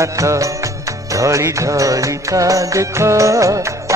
नाथ ढली ढलिका देख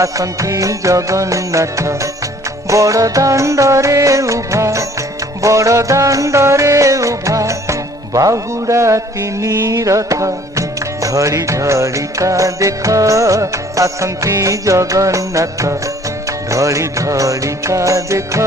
आसंती जगन्नाथ बड़ दांडरे उभा बड़ दांडरे उभा बाहुड़ा तिनी रथ ढली ढलिका देख आसंती जगन्नाथ ढली ढलिका देख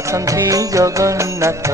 आसंती जगन्नाथ।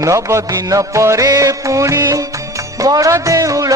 नवदिन परे पुणी बड़ देउल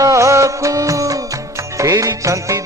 को फेरी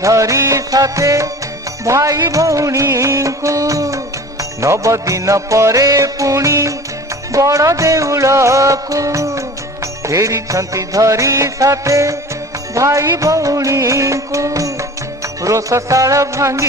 धरी साथे भाई भौणी को नवदिन परे पुणी बड़ देउल को फेरी धरी साथे भाई भौणी को रोषशाला भांगी